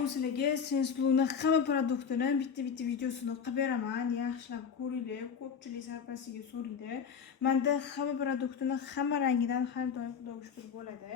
Bugun sizlarga Senslow'ni hamma produktini bitta videosini qilib beraman. Yaxshilab ko'ringlar. Ko'pchilik sarpasiga so'raydi. Menda hamma produktini hamma rangidan har doim xudo shukr bo'ladi.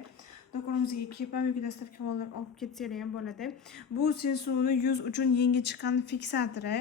Do'konimizga kelib ham yuk dostavka olib ketsanglar ham bo'ladi. Bu Senslow'ni yuz uchun yangi chiqqan fiksatori.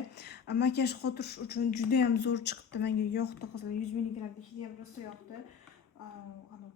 Makiyaj qotirish uchun juda ham zo'r chiqibdi. Menga yoqdi qizlar. 100 mg hidi ham rosa yoqdi.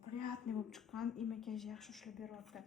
Приятный bo'lib chiqqan. Makiyaj yaxshi ushlab beryapti.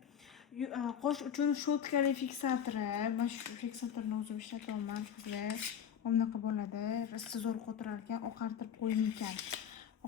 Qosh uchun shotkali fiksatori. Mana shu fiksatorni o'zim ishlatyapman qizlar. Bunaqa bo'ladi. Rosa zo'r qotirar ekan, oqartirib qo'ymaydi.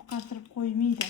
Oqartirib qo'ymaydi.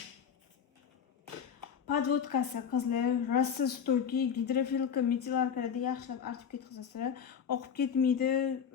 Podvodkasi qizlar rosa stoki, gidrofilka, metil alkalida yaxshilab artib ketkazasiz. Oqib ketmaydi,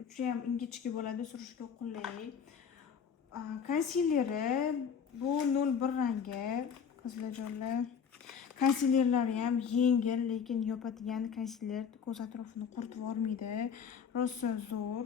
juda ham ingichka bo'ladi, surishga qulay. Konsileri bu 01 rangi qizlar jonlar. Konsilerlari ham yengil, lekin yopadigan konsiler, ko'z atrofini quritib yormaydi. Rosa zo'r.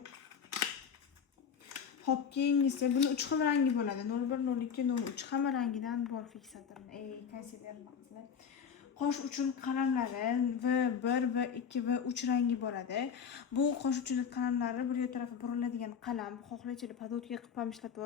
Hop, keyingisi buni 3 xil rangi bo'ladi. 01, 02, 03 hamma rangidan bor fiksatorni. Konsiler qizlar. Qosh uchun qalamlari V1, V2, V3 rangi bo'ladi. Bu qosh uchun qalamlari bir tarafi buriladigan qalam. Xohlaysizlar podvodka qilib ham ishlatib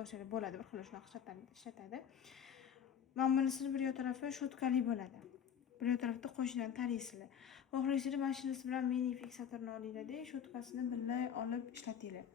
olsanglar bo'ladi. Bir xil shunaqa ishlatadi. Mana bunisini bir tarafi shotkali bo'ladi. Bir tarafda qo'shdan taraysizlar. Xohlaysizlar mashinasi bilan mini fiksatorni olinglar-da, shotkasini birga olib ishlatinglar.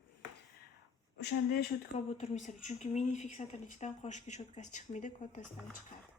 O'shanda shotka olib o'tirmaysizlar, chunki mini fiksator ichidan qoshga shotkasi chiqmaydi, kattasidan chiqadi.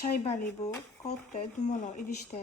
Shaybali bu, katta, dumaloq idishda.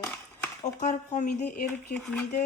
Oqarib qolmaydi, erib ketmaydi.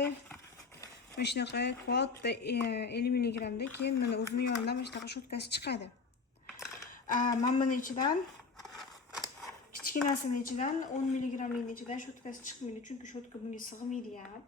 Mana shunaqa katta 50 mg da keyin mana o'zini yonidan mana shunaqa shotkasi chiqadi. Mana buni ichidan kichkinasini ichidan 10 mg ning ichidan shotkasi chiqmaydi, chunki shotka bunga sig'maydi ham.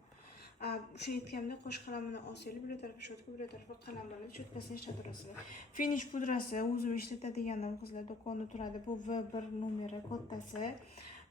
O'sha aytganimda qo'sh qalamini olsanglar, bir tarafi shotka, bir tarafi qalam bo'ladi, shotkasini ishlatasizlar. Finish pudrasi o'zim ishlatadiganim qizlar do'konda turadi. Bu V1 nomeri kattasi,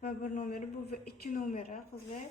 V1 nomeri, bu V2 nomeri qizlar.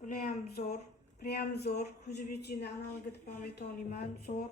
Bular ham zo'r, prям zo'r. Huzi Beauty'ni analogi deb ham ayta olaman, zo'r.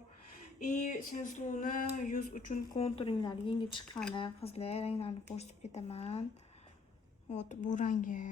Senslow'ni yuz uchun konturinglar yangi chiqqani qizlar, ranglarni ko'rsatib ketaman. Bu rangi.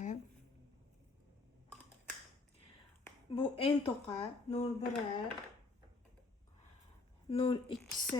Bu en toqa 01, 02,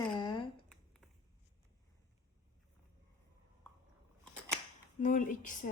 02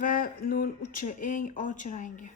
va 03 eng och rangi.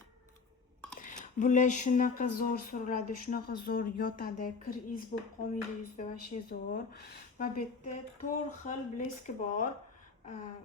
Bular shunaqa zo'r suriladi, shunaqa zo'r yotadi, kir iz bo'lib qolmaydi yuzda, vashe zo'r. Va bu yerda 4 xil bleski bor.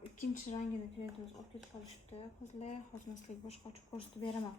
Ikkinchi rangini klientimiz olib ketib qolishibdi. Qizlar, hozirlik boshqa ochib ko'rsatib beraman.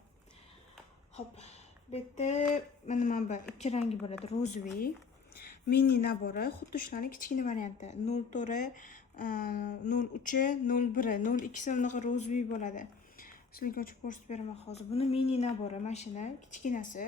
Hop, bu yerda mana bu ikki rangi bo'ladi, rozevi, mini nabori, xuddi shularning kichkina varianti. 04, 03, 01, 02 unaqa rozevi bo'ladi. Sizlarga ochib ko'rsatib beraman hozir. Buni mini nabori, mashina kichkinasi.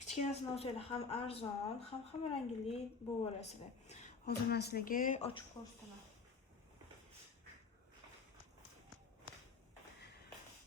Kichkinasini olsanglar ham arzon, ham hamma rangli bo'lib olasizlar. Hozir men sizlarga ochib ko'rsataman.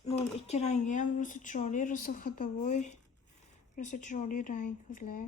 02 rangi ham rosa chiroyli, rosa xatovoy, rosa chiroyli rang qizlar.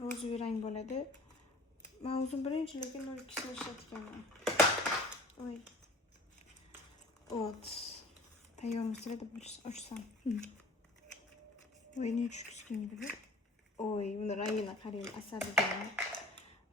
Rozevi rang bo'ladi. Men o'zim birinchilarga 02 ni ishlatganman. Oy. Ot. Tayyormisizlar deb ochsam. Voy, ne tushkisi kelmaydi bu. Oy, buni rangini qarang, asabiga.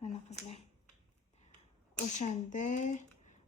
Mana qizlar. O'shanda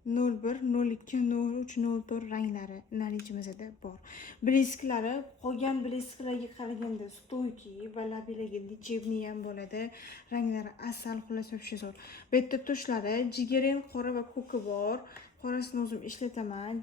01, 02, 03, 04 ranglari narichimizda bor. Blesklari qolgan blesklarga qaraganda stoyki va labilarga nechebni ham bo'ladi. Ranglari asal, xullas вообще zo'r. Bu yerda tushlari jigarin, qora va ko'ki bor. Qorasini o'zim ishlataman.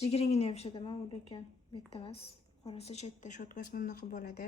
Jigaringini ham ishlataman, lekin bu yerda emas. Qorasi chetda, shotkasi bunaqa bo'ladi.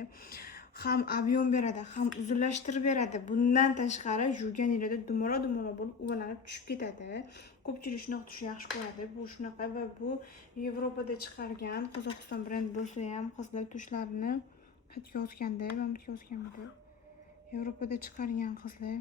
Ham ob'yom beradi, ham uzunlashtirib beradi. Bundan tashqari yurganingizda dumaloq bo'lib uvalanib tushib ketadi. Ko'pchilik shunaqa tushni yaxshi ko'radi. Bu shunaqa va bu Yevropada chiqargan, Qozog'iston brend bo'lsa ham qizlar tushlarini xatga yozganda, men bitga yozganman. Yevropada chiqargan qizlar.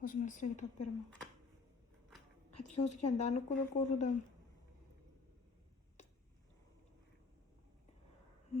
Hozir men sizlarga topib beraman. Xatga yozganda aniq ko'rdim.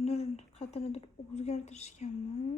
Nur qatini o'zgartirishganmi?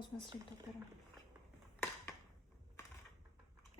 Ozmaslik topiraman.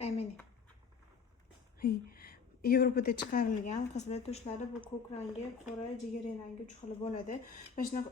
Amini. Yevropada chiqarilgan qizlar tushlari bu ko'k rangi, qora, jigarrang rangi uch xil bo'ladi. Mana shunaqa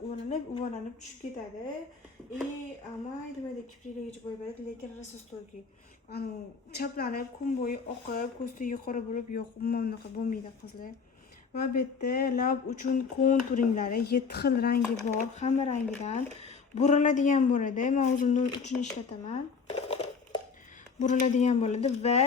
uvalanib tushib ketadi. Amayli mayda kipriklargacha bo'ladi, lekin rosa stoyki. Chaplanib, kun bo'yi oqib, ko'zda yuqori bo'lib, yo'q, umuman unaqa bo'lmaydi qizlar. Va bu yerda lab uchun konturinglari 7 xil rangi bor, hamma rangidan buriladigan bo'ladi. Men o'zim nol uchun ishlataman. Buriladigan bo'ladi va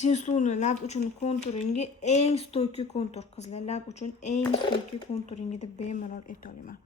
Sensluni lab uchun konturingi eng stoyki kontur qizlar. Lab uchun eng stoyki konturingi deb bemalol ayta olaman.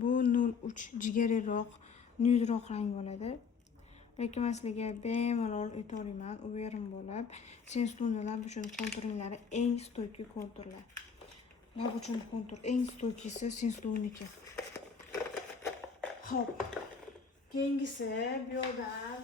Bu 03 jigarroq, nuderoq rang bo'ladi. Lekin men sizlarga bemalol ayta olaman, uverin bo'lib, Sensluni lab uchun konturinglari eng stoyki konturlar. Lab uchun kontur eng stoykisi Sensluniki. Xo'p. Keyingisi bu yoqdan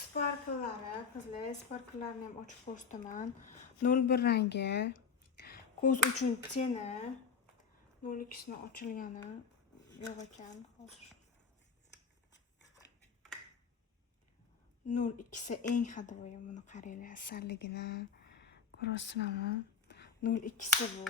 sparklari, qizlar, sparklarni ham ochib ko'rsataman. 01 rangi, ko'z uchun teni, 02sini ochilgani yo'q ekan hozir. 02si eng hadavoyi, buni qaranglar, asalligini ko'rasizlarmi? 02si bu.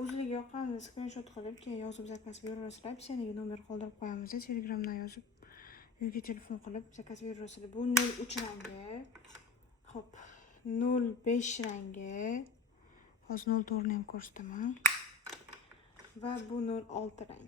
O'zingizga yoqqanini screenshot qilib, keyin yozib zakaz beraverasizlar. Opsiyaga nomer qoldirib qo'yamiz, Telegramdan yozib yoki telefon qilib zakaz beraverasizlar. Bu 03 rangi. Xo'p, 05 rangi. Hozir 04ni ham ko'rsataman. Va bu 06 rang.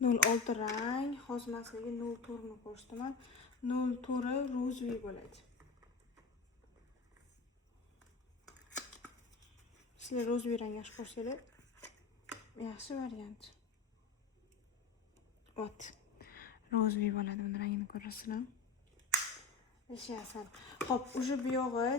06 rang. Hozir men sizlarga 04ni ko'rsataman. 04 ro'zvi bo'ladi. Sizlar ro'zvi rang yaxshi ko'rsanglar, yaxshi variant. Ro'zvi bo'ladi, buni rangini ko'rasizlar. Asal. Xo'p, уже bu yog'i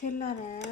tellari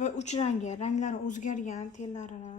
va uch rangi, ranglari o'zgargan tellarini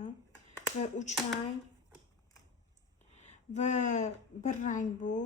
va uch rang va bir rang bu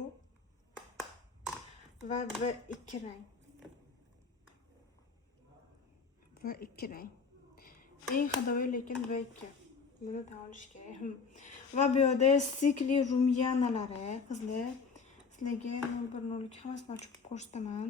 va ikki rang. Va ikki rang. Eng hadavoyi lekin V2. Buni tan olish kerak. Va bu yerda sikli rumyanalari, qizlar, sizlarga 0102 hammasini ochib ko'rsataman.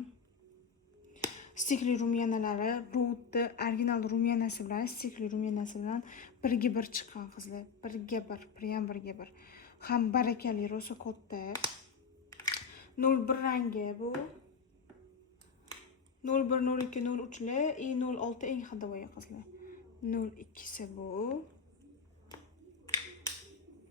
Sikli rumyanalari Root'ni original rumyanasi bilan, sikli rumyanasi bilan birga bir chiqqan qizlar. Birga bir. Ham barakali rosa katta. 01 rangi bu. 01, 02, 03lar, 06 eng hadavoyi qizlar. 02si bu.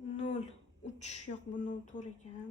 03 yo'q, bu 04 ekan.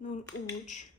03.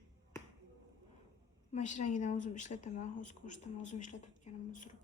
Mana shu rangidan o'zim ishlataman, hozir ko'rsataman, o'zim ishlatayotganimni surib.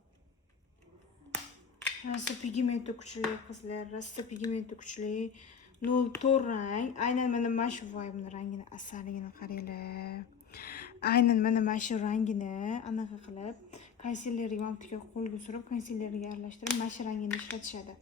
Rasa pigmenti kuchli qizlar, rasa pigmenti kuchli. 04 rang. Aynan mana shu vibe'ni rangini, asaligini qaranglar. Aynan mana shu rangini anaqa qilib, konsillerga mamtiga qo'lga surib, konsillerga aralashtirib, mana shu rangini ishlatishadi.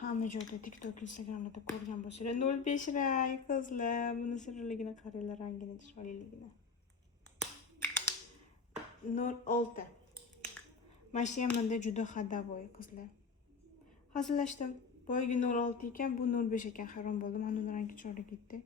Hamma joyda TikTok, Instagramda ko'rgan bo'lsanglar, 05 rang qizlar, buni sirligini qaranglar, rangini, chiroyliligini. 06. Mana shu ham menda juda hadavoy qizlar. Hazillashdim. Boyagi 06 ekan, bu 05 ekan, hayron bo'ldim. Mana uni rangi chiroyli ketdi.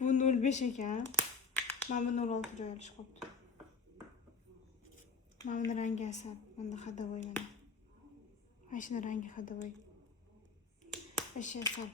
Bu 05 ekan. Mana bu 06 joylashib qolibdi. Mana buni rangi asal, menda hadavoy mana. Mana shuni rangi hadavoy. Asal.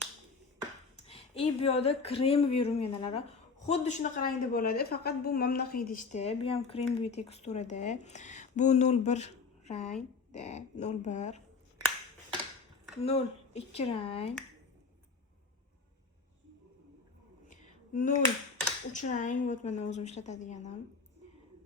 Bu yoqda kremviy rumyanalari xuddi shunaqa rangda bo'ladi, faqat bu mamnaqiy idishda. Bu ham kremviy teksturada. Bu 01 rangda, 01. 02 rang. 03 rang, вот mana o'zim ishlatadiganim.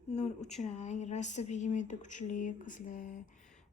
03 rang, rasta pigmenti kuchli qizlar.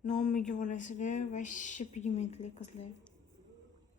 Nomiga olasizlar, vashshi pigmentli qizlar.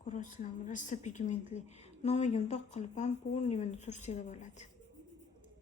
Ko'rasizlarmi? Rasta pigmentli. Nomiga mundoq qilib ham polniy mana sursanglar bo'ladi.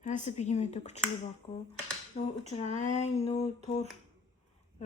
Rasta pigmenti kuchli bor-ku. 03 rang, 04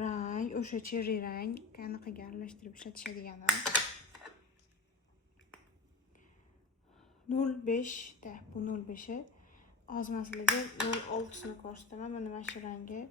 rang, o'sha cherry rang, qanaqaga aralashtirib ishlatishadigan. 05 da, bu 05. Hozir sizlarga 06sini ko'rsataman. Mana shu rangi.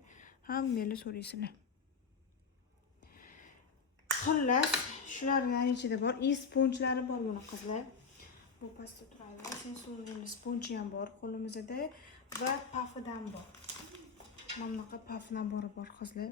Hammangiz so'raysizlar. Xullas, shularning ichida bor. Sponjlari bor buni qizlar. Bu pastda turadi. Sensual sponji ham bor qo'limizda va pafidan bor. Mana bunaqa paf nabori bor qizlar.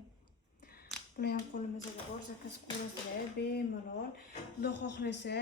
Bular ham qo'limizda bor. Zakaz qilasizlar bemalol. Xudo xohlasa,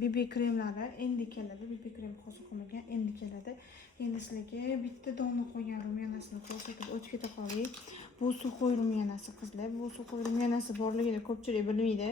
BB kremlari endi keladi. BB krem hozir qolmagan, endi keladi. Endi sizlarga bitta dona qo'ygan rumyanasini ko'rsatib o'tib keta qoldik. Bu suxoy rumyanasi qizlar. Bu suxoy rumyanasi borligini ko'pchilik bilmaydi.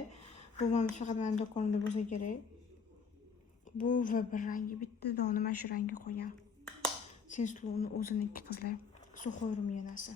Bu mana faqat mening do'konimda bo'lsa kerak. Bu va bir rangi bitta dona mana shu rangga qo'ygan. Sensualni o'ziniki qizlar. Suxoy rumyanasi.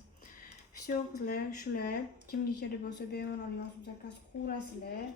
Все qizlar, shular kimga kerak bo'lsa bemalol yozib zakaz qilasizlar.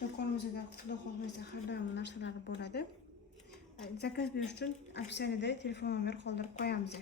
Do'konimizda xudo xohlasa har doim narsalar bo'ladi. Zakaz berish uchun opsiyonida telefon nomer qoldirib qo'yamiz.